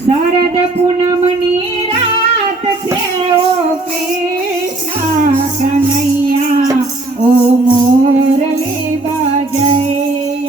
શરદ પૂનમની રાત છે ઓ કૃષ્ણ કનૈયા ઓ મોરલી બજૈયા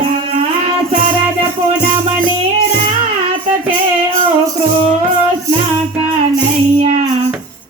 શરદ પૂનમની રાત છે ઓ કૃષ્ણ કનૈયા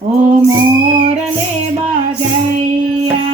ઓ મોરલી બજૈયા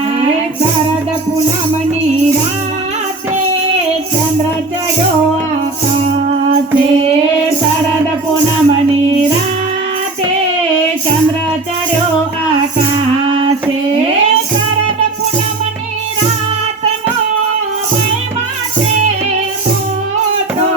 શરદ પૂનમની રાતે ચંદ્ર ચડ્યો આકાશે શરદ પૂનમની રાતે ચંદ્ર ચડ્યો આકાશે શરદ પૂનમની રાતનો મહિમા છે મોટો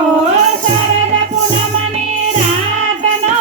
શરદ પૂનમની રાતનો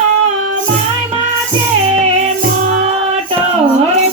મહિમા છે મોટો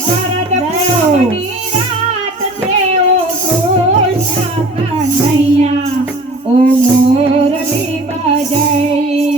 શરદ પૂનમની રાત છે ઓ કૃષ્ણ કનૈયા ઓ મોરલી બજૈયા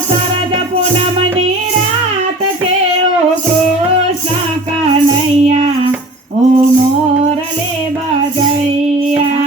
શરદ પૂનમની રાત છે ઓ કૃષ્ણ કનૈયા ઓ મોરલી બજૈયા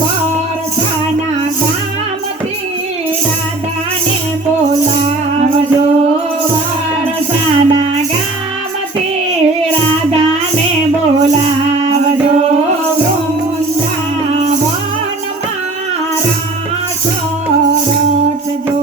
બરસાના ગામથી રાધાને બોલાવજો બરસાના ગામથી રાધાને બોલાવજો વૃંદાવનમાં રાસ રચજો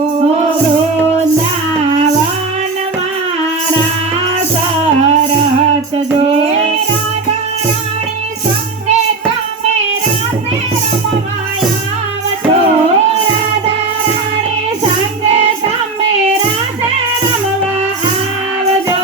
વૃંદાવનમાં રાસ રચજો રાધારાણી સંગે તમે રાતે રમવા આવજો રાધારાણી સંગે તમે રાતે રમવા આવજો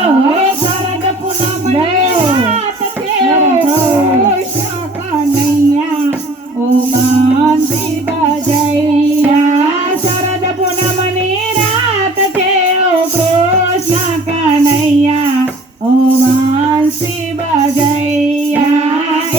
શરદ પૂનમની રાત છે ઓ કૃષ્ણ કનૈયા ઓ બાંધી બજૈયા શરદ પૂનમની રાત છે ઓ કૃષ્ણ કનૈયા ઓ બાંસી બજૈયા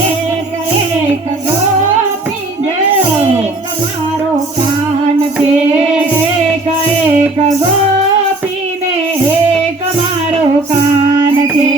એક એક ગોપી એક મારો કાન છે એક એક ગોપીને એક મારો કાન છે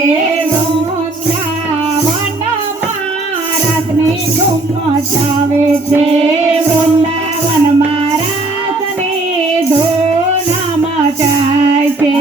વૃંદાવનમાં રાતની ધૂમ મચાવે છે વૃંદાવનમાં રાતની ધૂમ મચાય છે